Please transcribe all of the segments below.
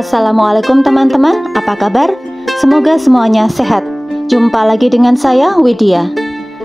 Assalamualaikum teman-teman, apa kabar? Semoga semuanya sehat. Jumpa lagi dengan saya, Widya.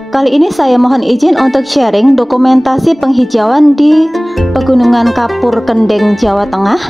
Kali ini saya mohon izin untuk sharing dokumentasi penghijauan di Pegunungan Kapur Kendeng, Jawa Tengah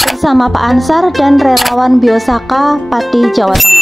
bersama Pak Ansar dan relawan Biosaka Pati, Jawa Tengah.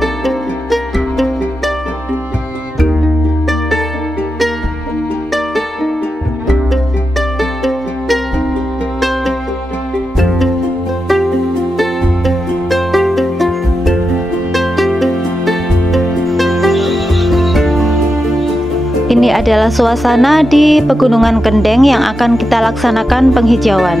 Ini adalah suasana di Pegunungan Kendeng yang akan kita laksanakan penghijauan.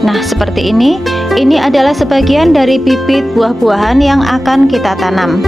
Nah, seperti ini. Ini adalah sebagian dari bibit buah-buahan yang akan kita tanam.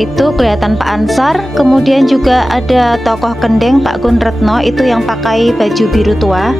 Itu kelihatan Pak Ansar, kemudian juga ada tokoh Kendeng Pak Gunretno itu yang pakai baju biru tua.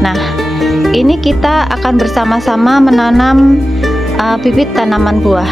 Nah, ini kita akan bersama-sama menanam bibit tanaman buah.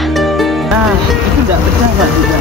Nah, itu tidak pecah Pak, tidak.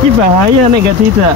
Ini bahaya nih, nggak tidak.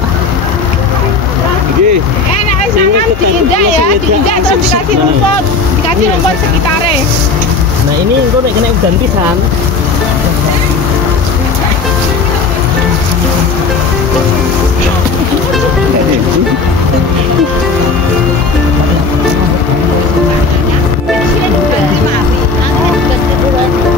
Enak sangan diinjak ya, diinjak terus dikasih rumput sekitarnya. Nah ini engko nek kena udan pisan.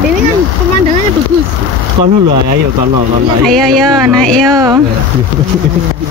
Ini kan pemandangannya bagus. Kono lho, ayo kono. Ayo, naik yo.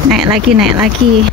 Naik lagi.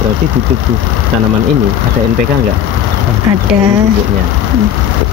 Berarti di tubuh tanaman ini ada NPK enggak? Ada.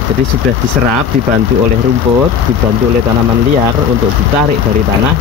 Jadi sudah diserap, dibantu oleh rumput, dibantu oleh tanaman liar untuk ditarik dari tanah.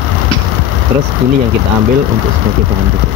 Terus ini yang kita ambil untuk sebagai bahan pupuk.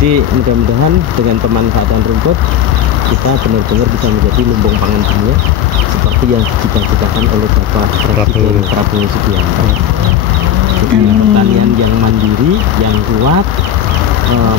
Jadi mudah-mudahan dengan pemanfaatan rumput kita benar-benar bisa menjadi lumbung pangan dunia seperti yang dicita-citakan oleh Bapak Presiden Prabowo Subianto. Pertanian yang mandiri, yang kuat,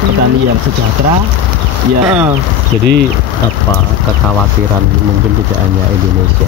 petani yang sejahtera. Ya. Jadi kekhawatiran mungkin tidak hanya Indonesia,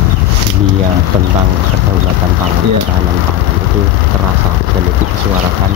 dunia tentang kedaulatan pangan, ketahanan pangan itu terasa dan itu disuarakan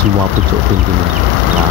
semua pucuk pimpinan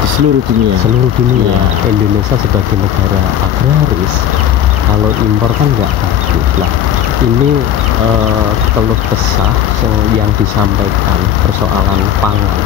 Di seluruh dunia. Indonesia sebagai negara agraris, kalau impor kan nggak bagus lah. Ini keluh kesah yang disampaikan persoalan pangan.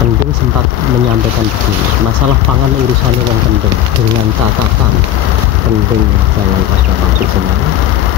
Kendeng sempat menyampaikan begini, masalah pangan urusannya yang Kendeng dengan catatan Kendeng jangan ada pabrik semen,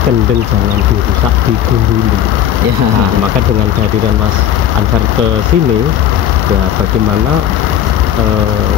Kendeng jangan dirusak, digunduli. Nah, maka dengan kehadiran Mas Ansar ke sini, ya bagaimana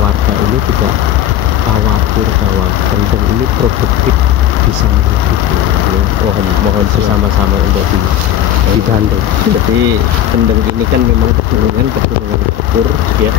warga ini tidak khawatir bahwa Kendeng ini produktif bisa mengikuti. Mohon bersama-sama untuk dibantu. Jadi Kendeng ini kan memang pegunungan kapur ya.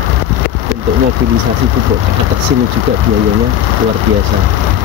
Untuk mobilisasi pupuk ke atas sini juga biayanya luar biasa.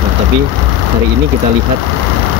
Nah tapi hari ini kita lihat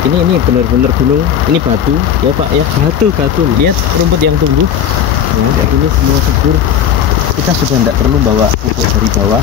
ini benar-benar gunung, ini batu ya Pak ya, batu. Lihat rumput yang tumbuh. Nah, ini semua subur. Kita sudah tidak perlu bawa pupuk dari bawah,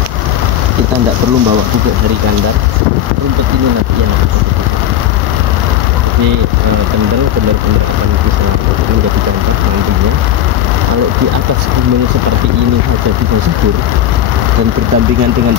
kita tidak perlu bawa pupuk dari kandar. Rumput ini nanti yang jadi Kendeng benar-benar akan bisa menjadi contoh nantinya. Kalau di atas gunung seperti ini saja bisa subur dan berdampingan dengan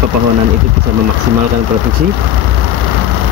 pepohonan itu bisa memaksimalkan produksi,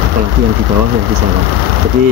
apalagi yang di bawah yang di sana. Jadi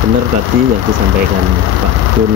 benar tadi yang disampaikan Pak Gun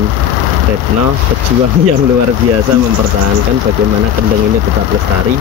Retno, pejuang yang luar biasa mempertahankan bagaimana kendeng ini tetap lestari.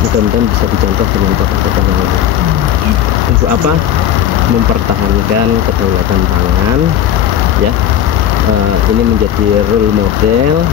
Mudah-mudahan bisa dicontoh dengan kota-kota yang lain. Untuk apa? Mempertahankan kedaulatan pangan, ya. Ini menjadi role model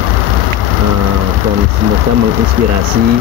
dan semoga menginspirasi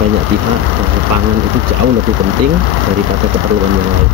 banyak pihak bahwa pangan itu jauh lebih penting daripada keperluan yang lain.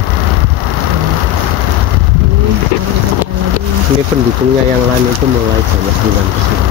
Ini pendukungnya yang lain itu mulai banyak bulan kesini.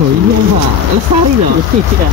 Oh iya Pak, lestari loh. Iya.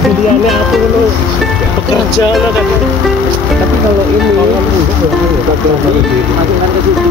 Pilihannya aku itu pekerjaan kan. Tapi kalau ini masukkan ke situ.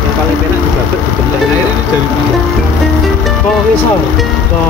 Yang paling enak juga betul. Air ini dari mana? Kalau misal ke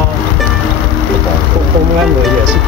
omongan ya sih.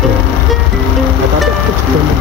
Tapi aku juga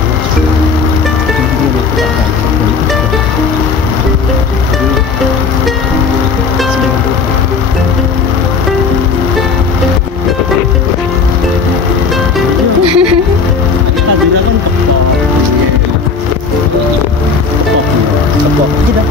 kepok kita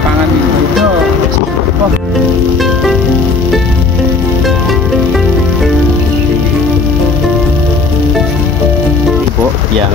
pangan itu kepok yang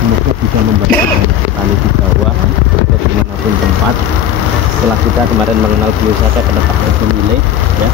semoga bisa membantu petani di bawah atau dimanapun tempat. Setelah kita kemarin mengenal biowisata ke tempat pemilih, ya.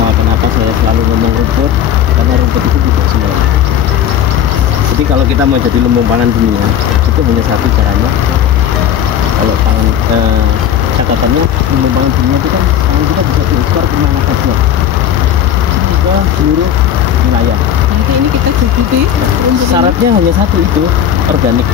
Kenapa saya selalu ngomong rumput? Karena rumput itu tidak semua. Jadi kalau kita mau jadi lumbung pangan dunia, itu hanya satu caranya. Kalau pangan catatannya lumbung pangan dunia itu kan pangan kita bisa diekspor kemana saja, ke seluruh wilayah. Nanti ini kita cuci Syaratnya hanya satu, itu organik.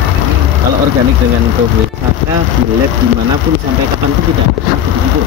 Kalau organik dengan biowisata di lab dimanapun sampai kapanpun tidak begitu.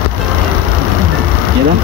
Ya kan?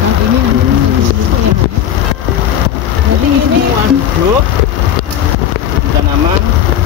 Nanti ini grup tanaman,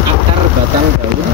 akar, batang, daun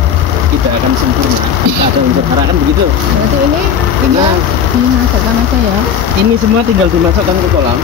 tidak akan sempurna. Ada unsur hara kan begitu. berarti ini tinggal dimasukkan aja ya. Ini semua tinggal dimasukkan ke kolam.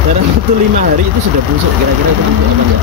Dalam waktu 5 hari itu sudah busuk, kira-kira itu apa ya?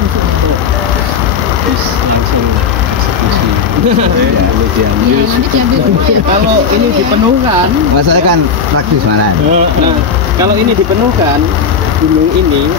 Terus langsung eksekusi. Nanti diambil semua ya. Kalau ini dipenuhkan, Masalahnya kan praktis mana? nah kalau ini dipenuhkan, gunung ini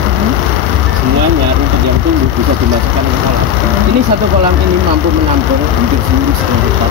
semuanya rumput yang tumbuh bisa dimasukkan ke kolam. Ini satu kolam ini mampu menampung hampir seluruh 1 hektar.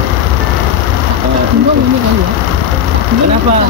Gunung ini kan ya. Kenapa?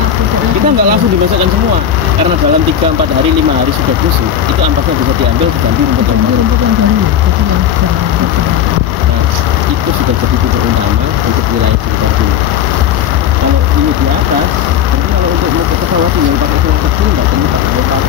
Kita nggak langsung dimasukkan semua, karena dalam 3-4 hari, 5 hari sudah busuk. Itu ampasnya bisa diambil diganti rumput yang baru. Nah, itu sudah jadi titik utama untuk wilayah sekitar sini. Kalau ini di atas, nanti kalau untuk mau ke bawah tinggal pakai selang kecil, nggak perlu pakai botol,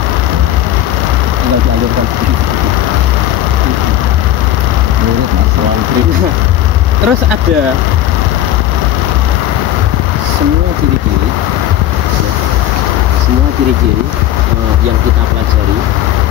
tinggal dialirkan sedikit-sedikit. Terus ada semua ciri-ciri yang kita pelajari.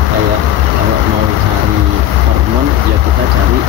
Kayak kalau mau cari hormon, ya kita cari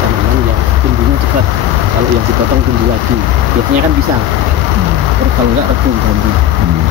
tanaman yang tumbuhnya cepat. Kalau yang dipotong tumbuh lagi, biasanya kan bisa. Terus kalau enggak rebung bambu.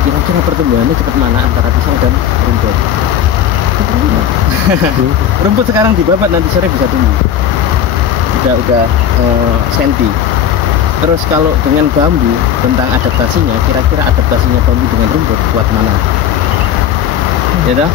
Kira-kira pertumbuhannya cepat mana antara pisang dan rumput? Rumput sekarang dibabat, nanti sore bisa tumbuh. Udah senti. Terus kalau dengan bambu, tentang adaptasinya, kira-kira adaptasinya bambu dengan rumput kuat mana? Ya toh?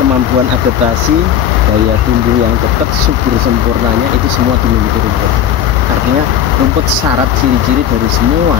Kemampuan adaptasi, daya tumbuh yang cepat, subur sempurnanya itu semua dimiliki rumput. Artinya rumput syarat ciri-ciri dari semua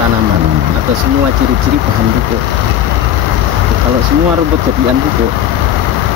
tanaman atau semua ciri-ciri bahan pupuk. Kalau semua rumput jadian pupuk,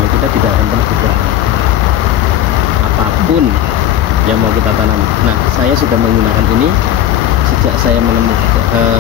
ya kita tidak akan pernah kekurangan apapun yang mau kita tanam. Nah, saya sudah menggunakan ini sejak saya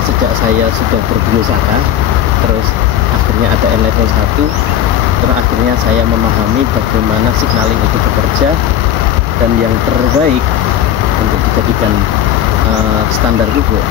sejak saya sudah berbiowisata, terus akhirnya ada N-level 1, terus akhirnya saya memahami bagaimana signaling itu bekerja, dan yang terbaik untuk dijadikan standar pupuk.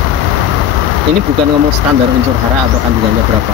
Ini bukan ngomong standar unsur hara atau kandungannya berapa,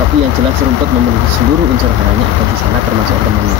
tapi yang jelas rumput memenuhi seluruh unsur haranya ada di sana termasuk hormonnya,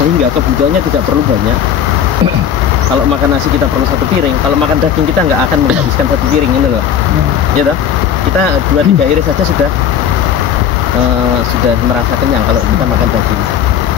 sehingga kebutuhannya tidak perlu banyak. Kalau makan nasi kita perlu 1 piring, kalau makan daging kita nggak akan menghabiskan 1 piring, ini loh. Ya toh? Kita 2-3 iris saja sudah merasa kenyang kalau kita makan daging.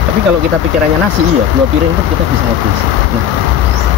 Tapi kalau kita pikirannya nasi, iya 2 piring itu kita bisa habis. Nah,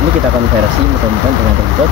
ini kita konversi mudah-mudahan dengan rumput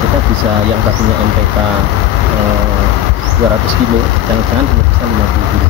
kita bisa yang tadinya MPK 200 kilo, jangan-jangan bisa 50 kilo.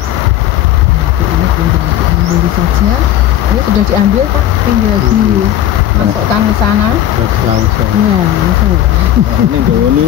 Ini tinggal diambil saja. Ini sudah diambil Pak, tinggal dimasukkan ke sana. langsung. Ya, langsung. Ini goni.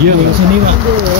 Iya, sini Pak.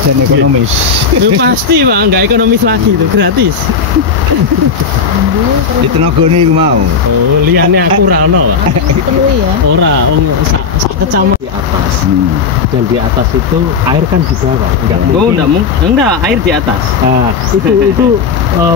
Dan ekonomis. Itu pasti Pak, nggak ekonomis lagi itu, gratis. Di tenagane iku mau. Oh, liane aku ora ono, Pak. Dipenuhi ya. Ora, sak kecamatan di atas. Dan di atas itu air kan di bawah. Enggak, air di atas. Nah, itu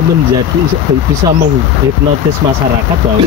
menjadi bisa menghipnotis masyarakat bahwa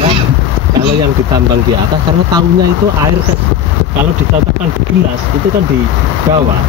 kalau yang ditambang di atas, karena tahunya itu air kalau dicontohkan di gelas itu kan di bawah.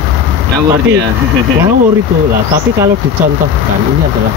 Ngawur dia. Ngawur itu lah. Tapi kalau dicontohkan ini adalah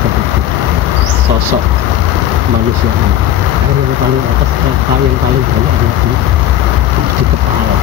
sosok manusia. Air yang paling atas, yang paling banyak adalah di kepala.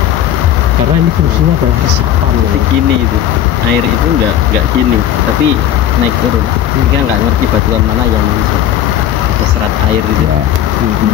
Karena ini fungsinya adalah resapan. Gini itu, air itu nggak gini, tapi naik turun. Kita nggak ngerti batuan mana yang ada serat air itu.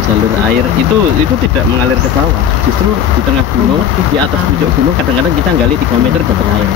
Jalur air itu tidak mengalir ke bawah, justru di tengah gunung, di atas puncak gunung kadang-kadang kita gali 3 meter dapat air.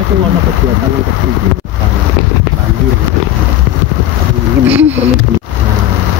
Aku warna kegiatan yang kecil.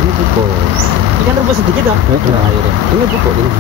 Ini pupuk. Ini kan rumput sedikit toh? Airnya. Ini pupuk ini.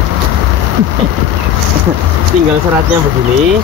Tinggal seratnya begini.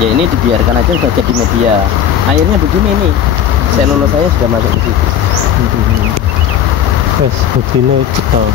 Ya ini dibiarkan aja sudah jadi media. Airnya begini nih. Selulosa saya sudah masuk ke situ. Begini betul.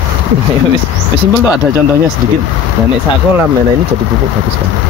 Simpel tuh, ada contohnya sedikit. Nah, nek sakolam ini jadi pupuk bagus banget.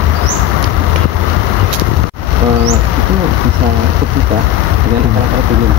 Itu bisa kebuka dengan akar-akar bening.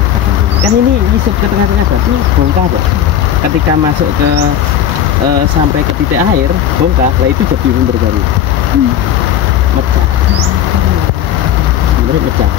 Kan ini isep ke tengah-tengah batu, bongkah Pak. Ketika masuk ke sampai ke titik air, bongkah, lah itu jadi sumber baru. Mecah. Sebenarnya mecah.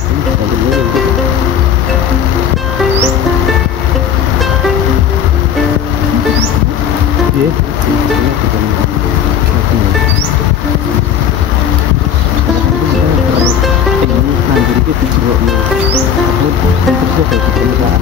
Ini sudah bening. Iya. Nanti itu dijeruk nih, terus ada di permukaan.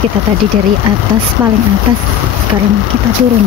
Kita tadi dari atas, paling atas, sekarang kita turun.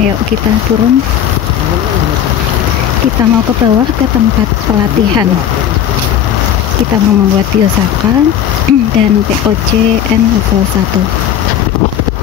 Ayo kita turun. Kita mau ke bawah ke tempat pelatihan. Kita mau membuat biosaka dan POCN level 1.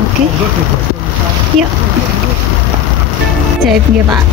Oke. Yuk. Jahit nggih, Pak.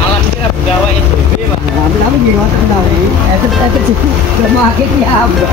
Alam kita begawa itu, Pak. Lama nggih wonten to. Mau akhirnya apa?